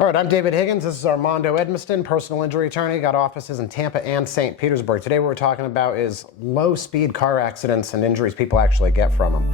All right, I'm David Higgins. This is Armando Edmiston, personal injury attorney. Got offices in Tampa and St. Petersburg. Today what we're talking about is low-speed car accidents and injuries people actually get from them.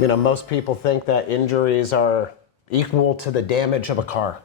You know, most people think that injuries are equal to the damage of a car.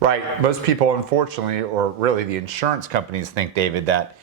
Right. Most people, unfortunately, or really the insurance companies think, David, that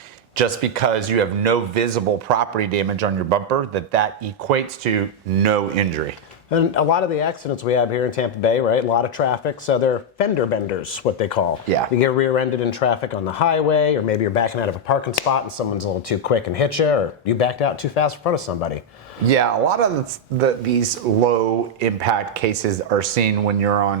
just because you have no visible property damage on your bumper, that equates to no injury. And a lot of the accidents we have here in Tampa Bay, right? A lot of traffic, so they're fender benders, what they call. Yeah. You get rear-ended in traffic on the highway, or maybe you're backing out of a parking spot and someone's a little too quick and hit you, or you backed out too fast in front of somebody. Yeah, a lot of these low-impact cases are seen when you're on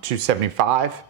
275,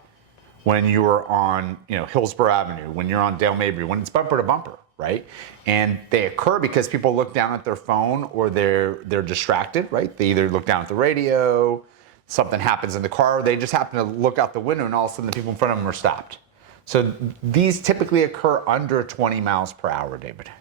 when you're on Hillsborough Avenue, when you're on Dale Mabry, when it's bumper to bumper, right? And they occur because people look down at their phone or they're distracted, right? They either look down at the radio, something happens in the car, or they just happen to look out the window and all of a sudden the people in front of them are stopped. So these typically occur under 20 miles per hour, David.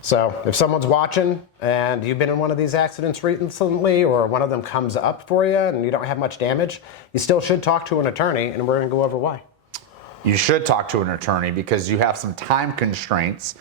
So if someone's watching and you've been in one of these accidents recently, or one of them comes up for you and you don't have much damage, you still should talk to an attorney, and we're going to go over why. You should talk to an attorney because you have some time constraints.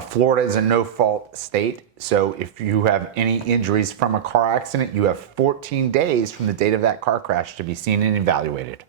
Florida is a no-fault state, so if you have any injuries from a car accident, you have 14 days from the date of that car crash to be seen and evaluated.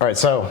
All right, so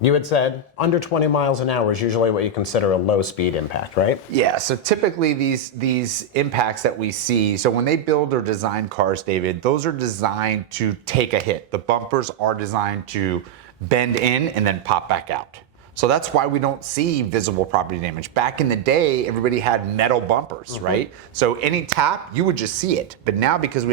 you had said under 20 miles an hour is usually what you consider a low-speed impact, right? Yeah, so typically these impacts that we see, so when they build or design cars, David, those are designed to take a hit. The bumpers are designed to bend in and then pop back out. So that's why we don't see visible property damage. Back in the day, everybody had metal bumpers, right? So any tap, you would just see it. But now because we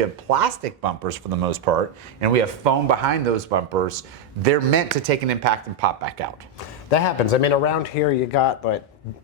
have plastic bumpers for the most part, and we have foam behind those bumpers, they're meant to take an impact and pop back out. That happens. I mean, around here you got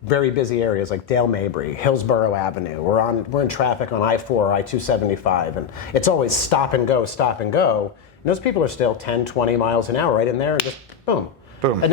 very busy areas like Dale Mabry, Hillsborough Avenue. We're in traffic on I-4, I-275, and it's always stop and go, stop and go. And those people are still 10, 20 miles an hour right in there, and just boom. Boom. And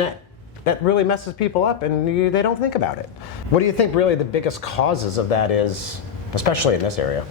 that really messes people up, and they don't think about it. What do you think really the biggest causes of that is, especially in this area?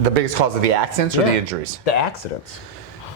The biggest cause of the accidents or the injuries? The accidents.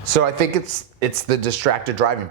So I think it's the distracted driving,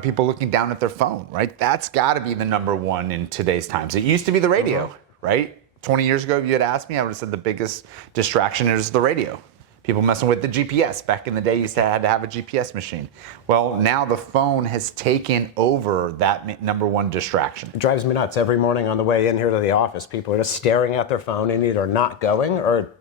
people looking down at their phone, right? That's got to be the number one in today's times. It used to be the radio, right? 20 years ago, if you had asked me, I would have said the biggest distraction is the radio. People messing with the GPS. Back in the day, you used to have a GPS machine. Well, now the phone has taken over that number one distraction. It drives me nuts. Every morning on the way in here to the office, people are just staring at their phone and either not going or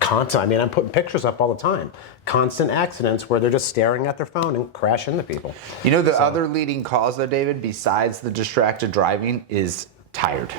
constant. I mean, I'm putting pictures up all the time. Constant accidents where they're just staring at their phone and crash into people. You know, the other leading cause, though, David, besides the distracted driving, is tired.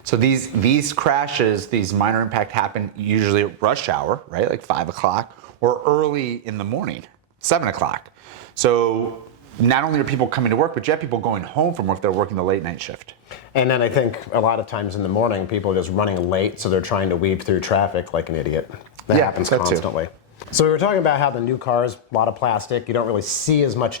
So these crashes, these minor impact happen usually at rush hour, right? Like 5 o'clock, or early in the morning, 7 o'clock. So not only are people coming to work, but you have people going home from work. They're working the late night shift. And then I think a lot of times in the morning, people are just running late, so they're trying to weave through traffic like an idiot. That happens constantly. So we were talking about how the new cars, a lot of plastic, you don't really see as much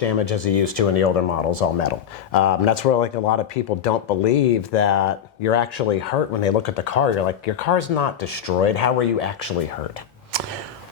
damage as you used to in the older models, all metal. And that's where a lot of people don't believe that you're actually hurt when they look at the car. You're like, your car's not destroyed. How are you actually hurt?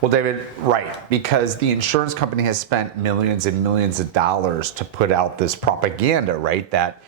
Well, David, right, because the insurance company has spent millions and millions of dollars to put out this propaganda, right, that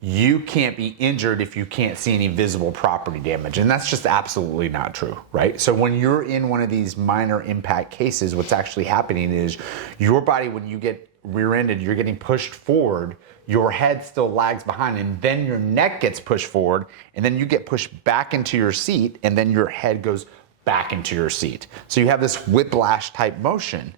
you can't be injured if you can't see any visible property damage. And that's just absolutely not true, right? So when you're in one of these minor impact cases, what's actually happening is your body, when you get rear-ended, you're getting pushed forward, your head still lags behind, and then your neck gets pushed forward, and then you get pushed back into your seat, and then your head goes back into your seat. So you have this whiplash type motion.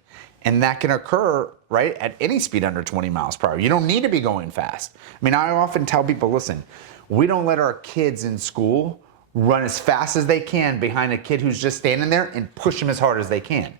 And that can occur, right, at any speed under 20 miles per hour. You don't need to be going fast. I mean, I often tell people, listen, we don't let our kids in school run as fast as they can behind a kid who's just standing there and push them as hard as they can.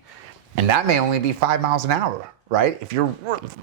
And that may only be 5 miles an hour, right? If you're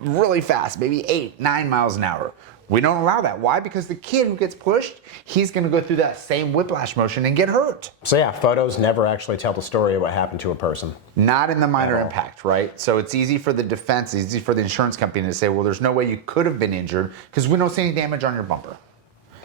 really fast, maybe 8, 9 miles an hour. We don't allow that. Why? Because the kid who gets pushed, he's going to go through that same whiplash motion and get hurt. So yeah, photos never actually tell the story of what happened to a person. Not in the minor impact, right? So it's easy for the defense, easy for the insurance company to say, well, there's no way you could have been injured because we don't see any damage on your bumper.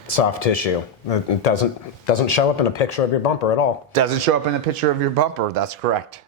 Soft tissue. It doesn't show up in a picture of your bumper at all. Doesn't show up in a picture of your bumper, that's correct.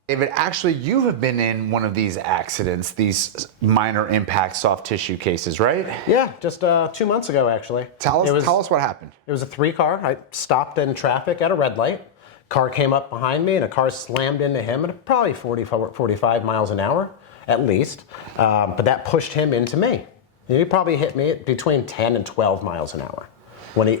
David, actually, you have been in one of these accidents, these minor impact soft tissue cases, right? Yeah, just 2 months ago, actually. Tell us what happened. It was a 3-car. I stopped in traffic at a red light. Car came up behind me, and a car slammed into him at probably 45 miles an hour, at least. But that pushed him into me. He probably hit me at between 10 and 12 miles an hour when he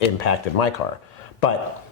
impacted my car. But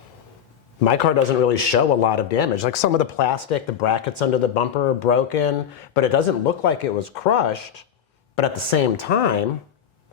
my car doesn't really show a lot of damage. Like some of the plastic, the brackets under the bumper are broken, but it doesn't look like it was crushed. But at the same time,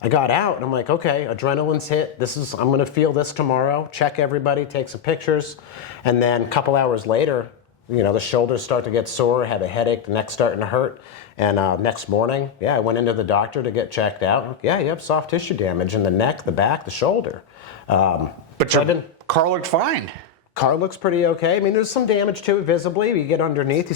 I got out and I'm like, okay, adrenaline's hit. I'm gonna feel this tomorrow. Check everybody, take some pictures. And then a couple hours later, the shoulders start to get sore, I had a headache, the neck's starting to hurt. And next morning, I went into the doctor to get checked out. Yeah, you have soft tissue damage in the neck, the back, the shoulder. But your car looked fine. Car looks pretty okay. I mean, there's some damage to it visibly. You get underneath, you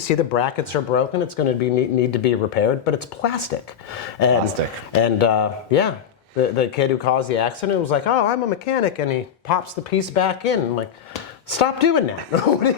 see the brackets are broken. It's going to need to be repaired, but it's plastic. And the kid who caused the accident was like, "Oh, I'm a mechanic," and he pops the piece back in. I'm like, "Stop doing that!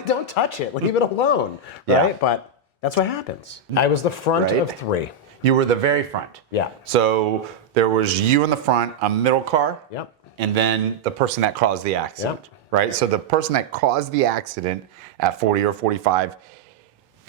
Don't touch it. Leave it alone." Right? Yeah. But that's what happens. I was the front of 3. You were the very front. Yeah. So there was you in the front, a middle car. Yep. And then the person that caused the accident. Yep. Right? So the person that caused the accident at 40 or 45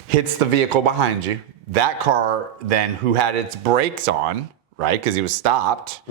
hits the vehicle behind you. That car then, who had its brakes on, right, because he was stopped,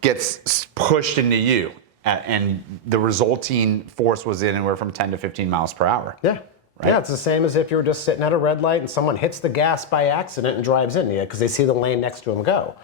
gets pushed into you. And the resulting force was anywhere from 10 to 15 miles per hour. Yeah. Right? Yeah, it's the same as if you were just sitting at a red light and someone hits the gas by accident and drives into you because they see the lane next to them go.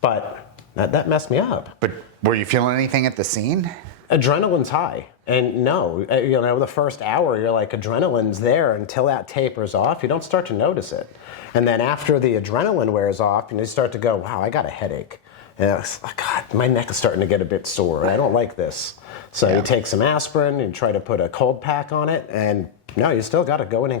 But that messed me up. But were you feeling anything at the scene? Adrenaline's high. And no, the first hour, you're like, adrenaline's there until that tapers off. You don't start to notice it. And then after the adrenaline wears off, you start to go, wow, I got a headache. And it's like, God, my neck is starting to get a bit sore. I don't like this. So you take some aspirin and try to put a cold pack on it. And no, you still got to go in and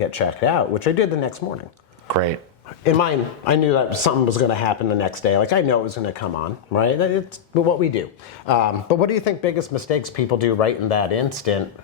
get checked out, which I did the next morning. Great. In mine, I knew that something was going to happen the next day. Like, I know it was going to come on, right? It's what we do. But what do you think biggest mistakes people do right in that instant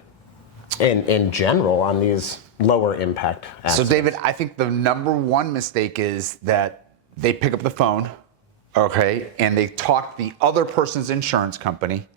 in general on these lower impact accidents? So, David, I think the number one mistake is that they pick up the phone, okay, and they talk the other person's insurance company,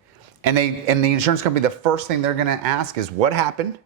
and the insurance company, the first thing they're going to ask is, what happened?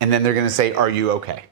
And then they're going to say, are you okay?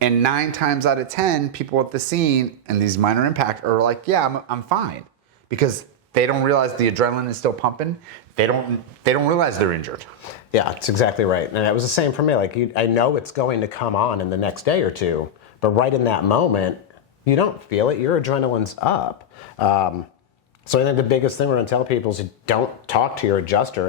And 9 times out of 10, people at the scene and these minor impact are like, yeah, I'm fine. Because they don't realize the adrenaline is still pumping. They don't realize they're injured. Yeah, that's exactly right. And it was the same for me. Like, I know it's going to come on in the next day or two, but right in that moment, you don't feel it. Your adrenaline's up. So I think the biggest thing we're going to tell people is you don't talk to your adjuster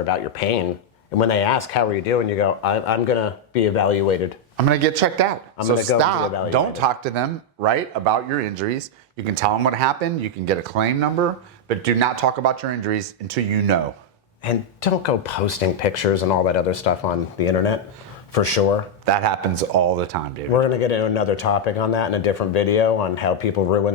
about your pain. And when they ask, how are you doing? You go, I'm going to be evaluated. I'm going to get checked out. So stop. Go don't talk to them, right, about your injuries. You can tell them what happened. You can get a claim number, but do not talk about your injuries until you know. And don't go posting pictures and all that other stuff on the internet, for sure. That happens all the time, David. We're going to get into another topic on that in a different video on how people ruin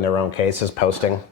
their own cases posting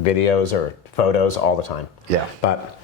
videos or photos all the time. Yeah. But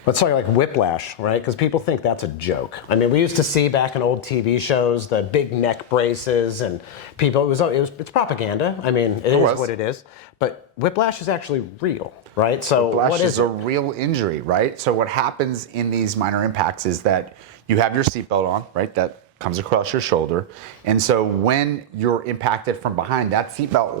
let's talk like Whiplash, right? Because people think that's a joke. I mean, we used to see back in old TV shows the big neck braces, and people. It's propaganda. I mean, it is what it is. But Whiplash is actually real, right? So Whiplash is a real injury, right? So what happens in these minor impacts is that you have your seatbelt on, right? That comes across your shoulder, and so when you're impacted from behind, that seatbelt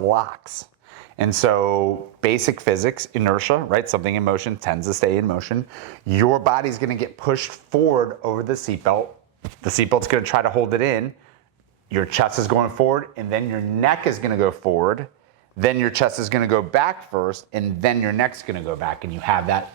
locks. And so basic physics, inertia, right? Something in motion tends to stay in motion. Your body's going to get pushed forward over the seatbelt. The seatbelt's going to try to hold it in. Your chest is going forward, and then your neck is going to go forward. Then your chest is going to go back first, and then your neck's going to go back, and you have that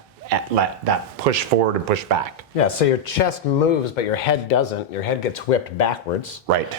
push forward and push back. Yeah, so your chest moves, but your head doesn't. Your head gets whipped backwards. Right.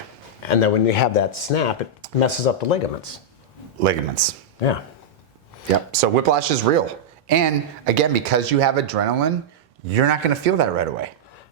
And then when you have that snap, it messes up the ligaments. Yeah. Yep. So whiplash is real. And again, because you have adrenaline, you're not going to feel that right away.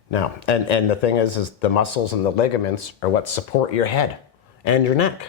No. And the thing is the muscles and the ligaments are what support your head and your neck.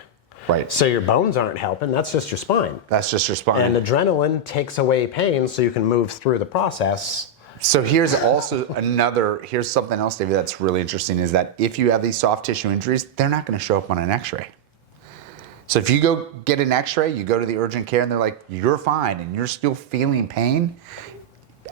Right. So your bones aren't helping. That's just your spine. That's just your spine. And adrenaline takes away pain so you can move through the process So here's something else, David, that's really interesting is that if you have these soft tissue injuries, they're not going to show up on an x-ray. So if you go get an x-ray, you go to the urgent care and they're like, you're fine and you're still feeling pain,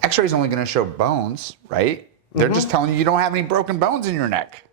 x-ray is only going to show bones, right? They're just telling you don't have any broken bones in your neck.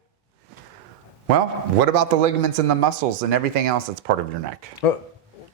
Well, what about the ligaments and the muscles and everything else that's part of your neck?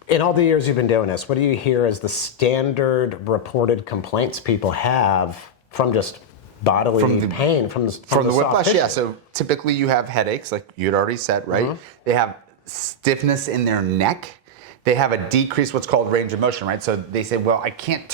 In all the years you've been doing this, what do you hear as the standard reported complaints people have from just bodily pain from the whiplash? tissue? Yeah, so typically you have headaches, like you'd already said, right? They have stiffness in their neck. They have a decreased what's called range of motion, right? So they say, well, I can't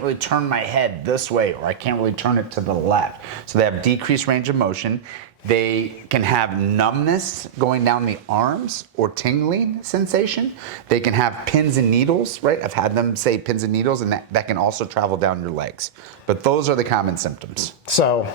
really turn my head this way, or I can't really turn it to the left. So they have decreased range of motion. They can have numbness going down the arms or tingling sensation. They can have pins and needles, right? I've had them say pins and needles, and that can also travel down your legs. But those are the common symptoms. So,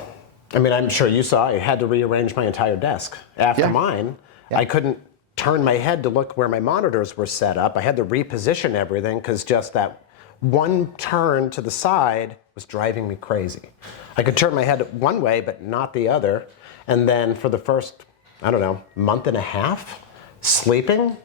I mean, I'm sure you saw I had to rearrange my entire desk. After mine, I couldn't turn my head to look where my monitors were set up. I had to reposition everything because just that one turn to the side was driving me crazy. I could turn my head one way, but not the other. And then for the first, month and a half, sleeping,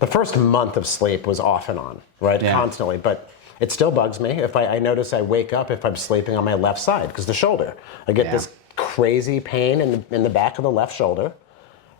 the first month of sleep was off and on, right? Yeah. Constantly. But it still bugs me. If I notice I wake up if I'm sleeping on my left side, because the shoulder. I get this crazy pain in the back of the left shoulder.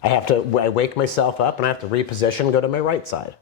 I wake myself up and I have to reposition and go to my right side.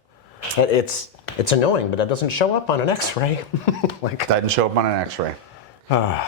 It's annoying, but that doesn't show up on an x-ray. Doesn't show up on an x-ray.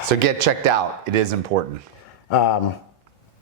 So get checked out. It is important.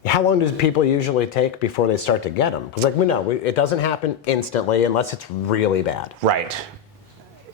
How long do people usually take before they start to get them? Because we know it doesn't happen instantly unless it's really bad. Right.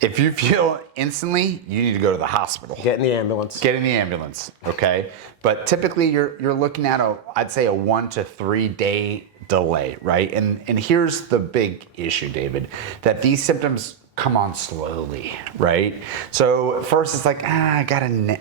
If you feel instantly, you need to go to the hospital. Get in the ambulance. Get in the ambulance, okay? But typically you're looking at I'd say a 1 to 3 day delay, right? And here's the big issue, David, that these symptoms come on slowly, right? So at first it's like, I kind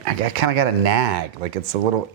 of got a nag, like it's a little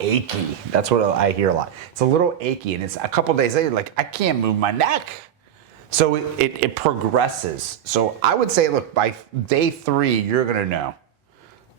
achy. That's what I hear a lot. It's a little achy, and it's a couple days later, like I can't move my neck. So it progresses. So I would say, look, by day 3, you're gonna know.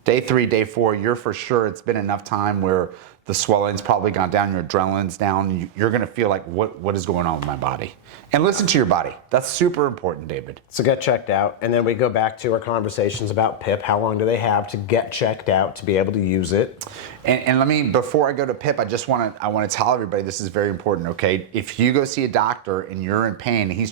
Day 3, day 4, you're for sure, it's been enough time where the swelling's probably gone down, your adrenaline's down, you're gonna feel like, what is going on with my body? And listen to your body. That's super important, David. So get checked out, and then we go back to our conversations about PIP. How long do they have to get checked out to be able to use it? And let me, before I go to PIP, I want to tell everybody this is very important, okay? If you go see a doctor and you're in pain and he's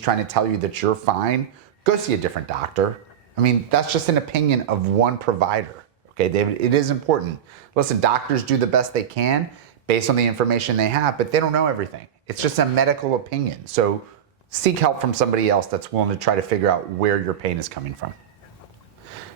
trying to tell you that you're fine, go see a different doctor. I mean, that's just an opinion of one provider, okay, David? It is important. Listen, doctors do the best they can based on the information they have, but they don't know everything. It's just a medical opinion. So seek help from somebody else that's willing to try to figure out where your pain is coming from.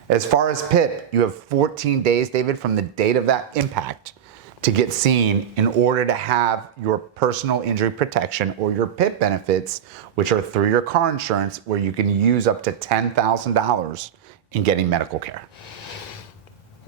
As far as PIP, you have 14 days, David, from the date of that impact to get seen in order to have your personal injury protection or your PIP benefits, which are through your car insurance, where you can use up to $10,000 in getting medical care.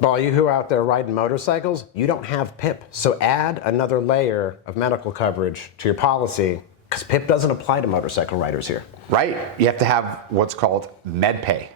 All you who are out there riding motorcycles, you don't have PIP. So add another layer of medical coverage to your policy, because PIP doesn't apply to motorcycle riders here. Right. You have to have what's called MedPay.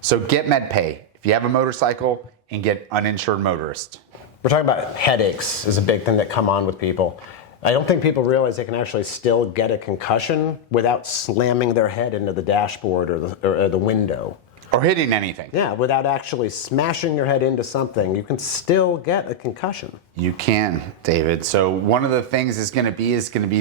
So get MedPay if you have a motorcycle and get uninsured motorist. We're talking about headaches is a big thing that come on with people. I don't think people realize they can actually still get a concussion without slamming their head into the dashboard or the window. Or hitting anything. Yeah, without actually smashing your head into something, you can still get a concussion. You can, David. So one of the things is going to be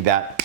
that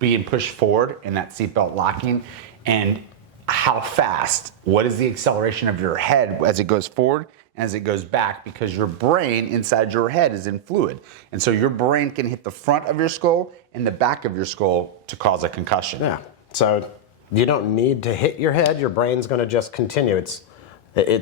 being pushed forward and that seatbelt locking, and how fast. What is the acceleration of your head as it goes forward and as it goes back? Because your brain inside your head is in fluid, and so your brain can hit the front of your skull and the back of your skull to cause a concussion. Yeah. So you don't need to hit your head. Your brain's going to just continue. It's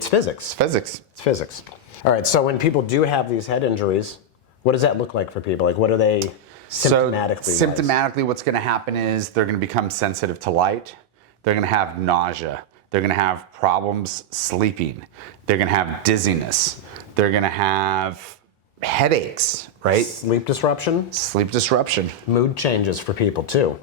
physics. Physics. It's physics. All right. So when people do have these head injuries, what does that look like for people? Like, what are they symptomatically? So symptomatically, what's going to happen is they're going to become sensitive to light. They're going to have nausea. They're going to have problems sleeping. They're going to have dizziness. They're going to have headaches, right? Sleep disruption. Sleep disruption. Mood changes for people too.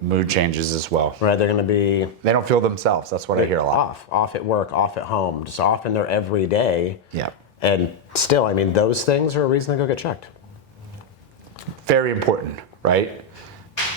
Mood changes as well. Right, they're going to be... They don't feel themselves. That's what I hear a lot. Off at work, off at home, just off in their everyday. Yeah. And still, I mean, those things are a reason to go get checked. Very important, right?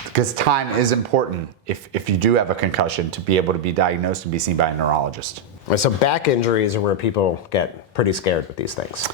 Because time is important if you do have a concussion to be able to be diagnosed and be seen by a neurologist. So back injuries are where people get pretty scared with these things.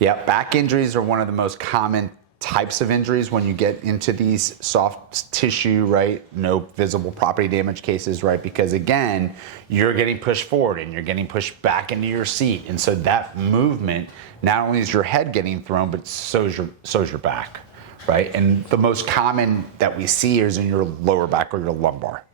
Yeah, back injuries are one of the most common types of injuries when you get into these soft tissue, right? No visible property damage cases, right? Because again, you're getting pushed forward and you're getting pushed back into your seat. And so that movement, not only is your head getting thrown, but so's your back, right? And the most common that we see is in your lower back or your lumbar.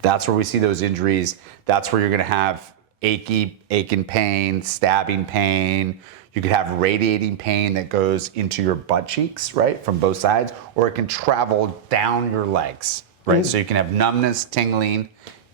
That's where we see those injuries. That's where you're gonna have aching pain, stabbing pain. You could have radiating pain that goes into your butt cheeks, right, from both sides, or it can travel down your legs, right? So you can have numbness, tingling,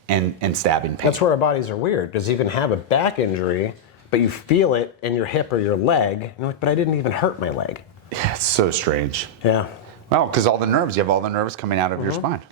and stabbing pain. That's where our bodies are weird, because you can have a back injury, but you feel it in your hip or your leg, and you're like, but I didn't even hurt my leg. Yeah, it's so strange. Yeah. Well, because all the nerves, you have all the nerves coming out of your spine.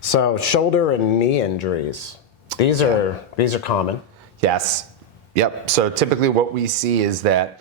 So shoulder and knee injuries, these are common. Yes. Yep. So typically what we see is that,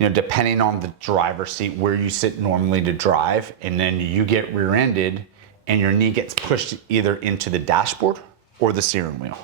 depending on the driver's seat where you sit normally to drive, and then you get rear-ended and your knee gets pushed either into the dashboard or the steering wheel,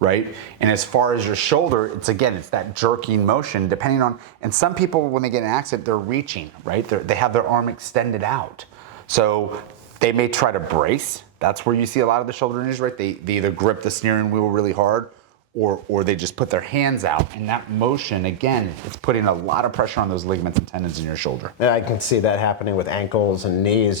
right? And as far as your shoulder, it's that jerking motion depending on, and some people when they get in an accident, they're reaching, right? They have their arm extended out. So they may try to brace. That's where you see a lot of the shoulder injuries, right? They either grip the steering wheel really hard or they just put their hands out. And that motion, again, it's putting a lot of pressure on those ligaments and tendons in your shoulder. And I can see that happening with ankles and knees.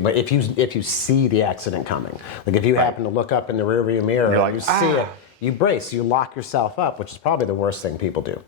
But if you see the accident coming, like if you happen to look up in the rearview mirror and you see it, you brace, you lock yourself up, which is probably the worst thing people do.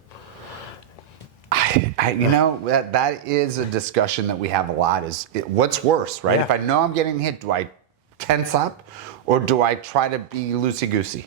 That is a discussion that we have a lot is what's worse, right? Yeah. If I know I'm getting hit, do I tense up or do I try to be loosey-goosey?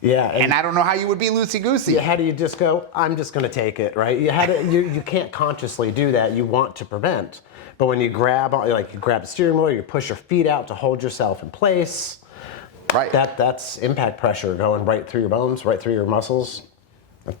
Yeah. And I don't know how you would be loosey-goosey. Yeah, how do you just go, I'm just going to take it, right? You can't consciously do that. You want to prevent. But when you grab the steering wheel, you push your feet out to hold yourself in place. Right. That's impact pressure going right through your bones, right through your muscles.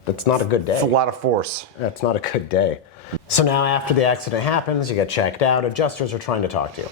That's not a good day. It's a lot of force. That's not a good day. So now after the accident happens, you get checked out, adjusters are trying to talk to you.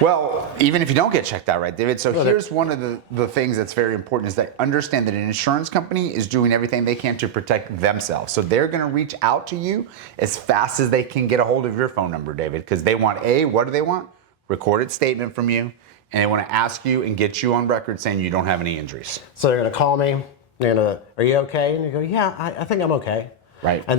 Well, even if you don't get checked out, right, David? So here's one of the things that's very important is that understand that an insurance company is doing everything they can to protect themselves. So they're going to reach out to you as fast as they can get a hold of your phone number, David, because they want, what do they want? Recorded statement from you, and they want to ask you and get you on record saying you don't have any injuries. So they're going to call me, are you okay? And you go, yeah, I think I'm okay. Right. And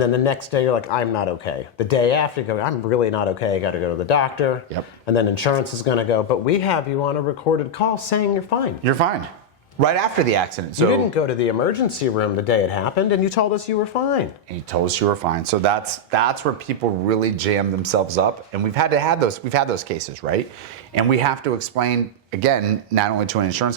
then the next day you're like, I'm not okay. The day after you go, I'm really not okay. I got to go to the doctor. Yep. And then insurance is going to go, but we have you on a recorded call saying you're fine. You're fine. Right after the accident. So you didn't go to the emergency room the day it happened, and you told us you were fine. And you told us you were fine. So that's where people really jam themselves up. And we've had those cases, right? And we have to explain, again, not only to an insurance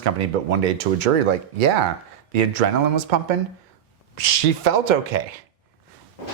company, but one day to a jury, like, yeah, the adrenaline was pumping. She felt okay.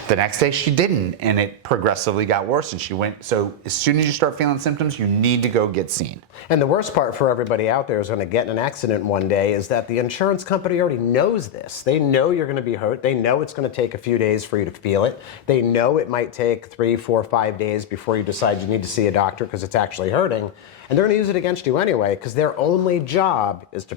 The next day she didn't, and it progressively got worse, and she went. So as soon as you start feeling symptoms, you need to go get seen. And the worst part for everybody out there who's going to get in an accident one day is that the insurance company already knows this. They know you're going to be hurt. They know it's going to take a few days for you to feel it. They know it might take 3, 4, 5 days before you decide you need to see a doctor because it's actually hurting. And they're going to use it against you anyway because their only job is to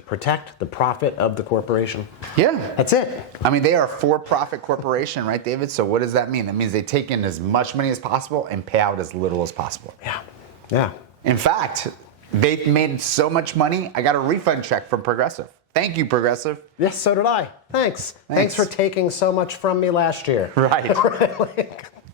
protect the profit of the corporation. Yeah. That's it. I mean, they are a for-profit corporation, right, David? So what does that mean? That means they take in as much money as possible and pay out as little as possible. Yeah. Yeah. In fact, they made so much money, I got a refund check from Progressive. Thank you, Progressive. Yes, so did I. Thanks. Thanks for taking so much from me last year. Right.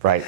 Right.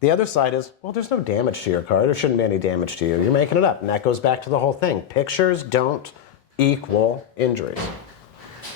The other side is, well, there's no damage to your car. There shouldn't be any damage to you. You're making it up. And that goes back to the whole thing. Pictures don't equal injuries.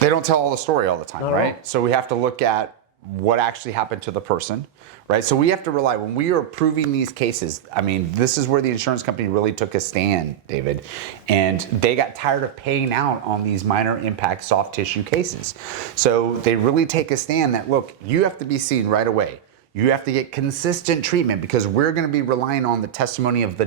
They don't tell all the story all the time, Not right? all. So we have to look at what actually happened to the person, right? So we have to rely, when we are proving these cases, I mean, this is where the insurance company really took a stand, David, and they got tired of paying out on these minor impact soft tissue cases. So they really take a stand that, look, you have to be seen right away. You have to get consistent treatment because we're going to be relying on the testimony of the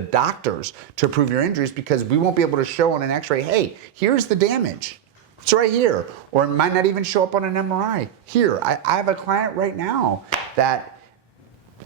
doctors to prove your injuries because we won't be able to show on an x-ray, hey, here's the damage. It's right here. Or it might not even show up on an MRI. Here, I have a client right now that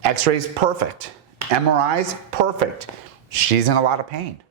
x-rays perfect, MRI's perfect. She's in a lot of pain.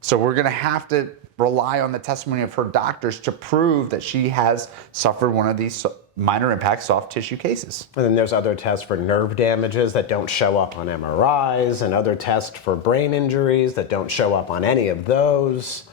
So we're gonna have to rely on the testimony of her doctors to prove that she has suffered one of these minor impact soft tissue cases. And then there's other tests for nerve damages that don't show up on MRIs, and other tests for brain injuries that don't show up on any of those.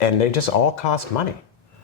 And they just all cost money.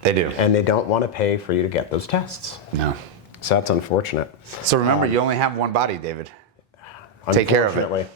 They do. And they don't want to pay for you to get those tests. No. So that's unfortunate. So remember, you only have one body, David. Take care of it.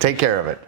Take care of it.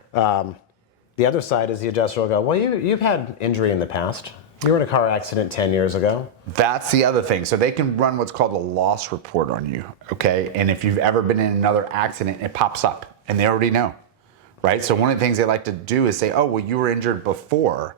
The other side is the adjuster will go, well, you've had injury in the past. You were in a car accident 10 years ago. That's the other thing. So they can run what's called a loss report on you, okay? And if you've ever been in another accident, it pops up, and they already know, right? So one of the things they like to do is say, oh, well, you were injured before.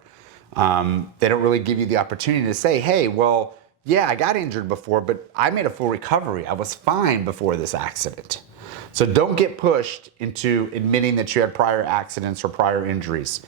They don't really give you the opportunity to say, hey, well, yeah, I got injured before, but I made a full recovery. I was fine before this accident. So don't get pushed into admitting that you had prior accidents or prior injuries.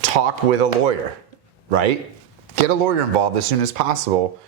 Talk with a lawyer, right? Get a lawyer involved as soon as possible,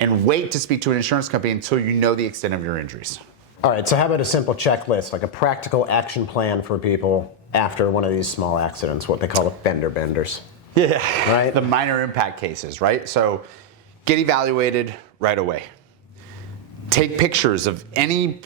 and wait to speak to an insurance company until you know the extent of your injuries. All right, so how about a simple checklist, like a practical action plan for people after one of these small accidents, what they call the fender benders? Yeah, right. The minor impact cases, right? So get evaluated right away. Take pictures of any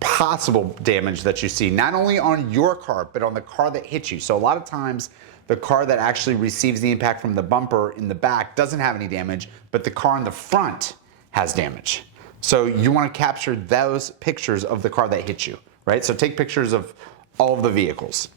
possible damage that you see, not only on your car, but on the car that hit you. So a lot of times, the car that actually receives the impact from the bumper in the back doesn't have any damage, but the car in the front has damage. So you want to capture those pictures of the car that hit you, right? So take pictures of all of the vehicles.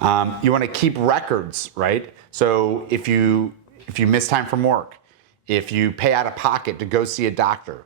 You want to keep records, right? So if you miss time from work, if you pay out of pocket to go see a doctor,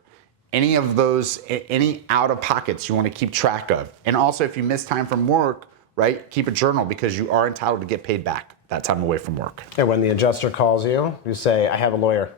any of those, any out of pockets you want to keep track of. And also if you miss time from work, right, keep a journal, because you are entitled to get paid back that time away from work. And when the adjuster calls you, you say, I have a lawyer.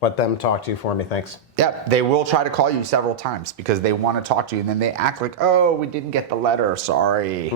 Let them talk to you for me, thanks. Yeah, they will try to call you several times because they want to talk to you, and then they act like, oh, we didn't get the letter, sorry.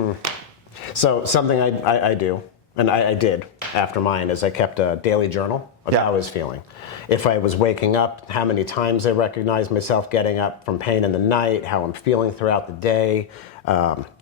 So something I do, and I did after mine, is I kept a daily journal of how I was feeling. If I was waking up, how many times I recognized myself getting up from pain in the night, how I'm feeling throughout the day,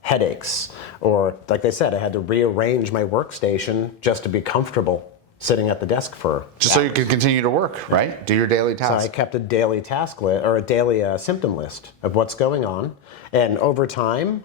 headaches, or like they said, I had to rearrange my workstation just to be comfortable sitting at the desk for just hours. So you can continue to work, right? Do your daily tasks. So I kept a daily task list, or a daily symptom list of what's going on, and over time,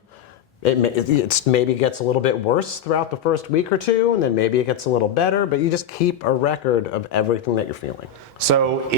it maybe gets a little bit worse throughout the first week or two, and then maybe it gets a little better, but you just keep a record of everything that you're feeling. So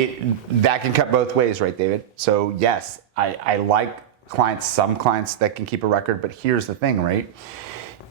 that can cut both ways, right, David? So yes, I like some clients that can keep a record, but here's the thing, right?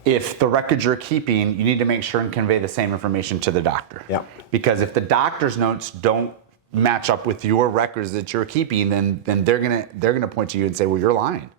If the records you're keeping, you need to make sure and convey the same information to the doctor. Yeah. Because if the doctor's notes don't match up with your records that you're keeping, then they're gonna point to you and say, well, you're lying.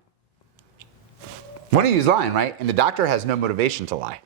One of you is lying, right? And the doctor has no motivation to lie.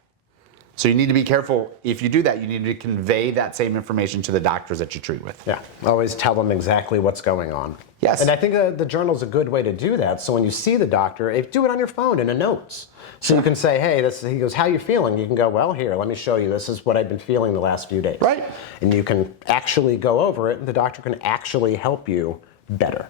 So you need to be careful. If you do that, you need to convey that same information to the doctors that you treat with. Yeah, always tell them exactly what's going on. Yes. And I think the journal's a good way to do that. So when you see the doctor, do it on your phone in a notes. So you can say, hey, he goes, how you feeling? You can go, well, here, let me show you. This is what I've been feeling the last few days. Right. And you can actually go over it, and the doctor can actually help you better.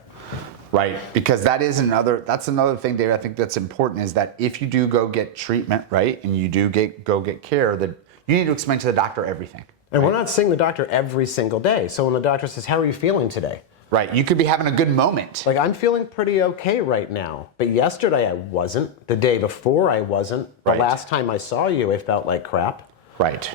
Right, because that's another thing, David, I think that's important, is that if you do go get treatment, right, and you do go get care, that you need to explain to the doctor everything. And right? we're not seeing the doctor every single day. So when the doctor says, how are you feeling today? Right, you could be having a good moment. Like, I'm feeling pretty okay right now, but yesterday I wasn't. The day before I wasn't. The last time I saw you, I felt like crap. Right.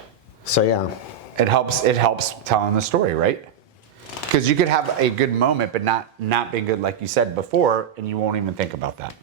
So yeah. It helps telling the story, right? Because you could have a good moment, but not being good, like you said before, and you won't even think about that.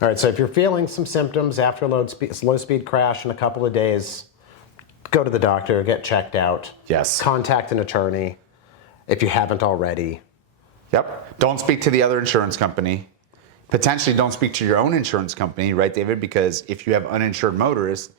All right, so if you're feeling some symptoms after a low-speed crash in a couple of days, go to the doctor, get checked out. Yes. Contact an attorney if you haven't already. Yep. Don't speak to the other insurance company. Potentially don't speak to your own insurance company, right, David? Because if you have uninsured motorists,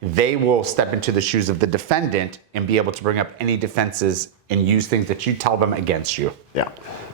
they will step into the shoes of the defendant and be able to bring up any defenses and use things that you tell them against you. Yeah.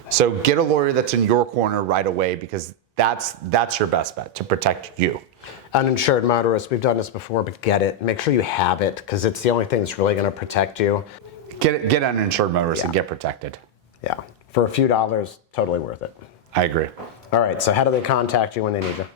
So get a lawyer that's in your corner right away, because that's your best bet to protect you. Uninsured motorists, we've done this before, but get it. Make sure you have it, because it's the only thing that's really going to protect you. Get uninsured motorists and get protected. Yeah. For a few dollars, totally worth it. I agree. All right. So how do they contact you when they need you?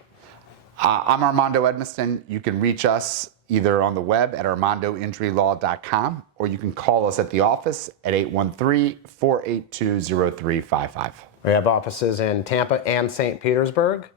I'm Armando Edmiston. You can reach us either on the web at armandoinjurylaw.com, or you can call us at the office at 813-482-0355. We have offices in Tampa and St. Petersburg.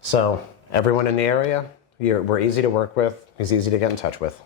So everyone in the area, we're easy to work with. He's easy to get in touch with.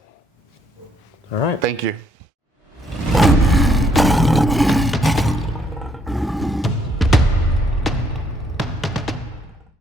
All right. Thank you.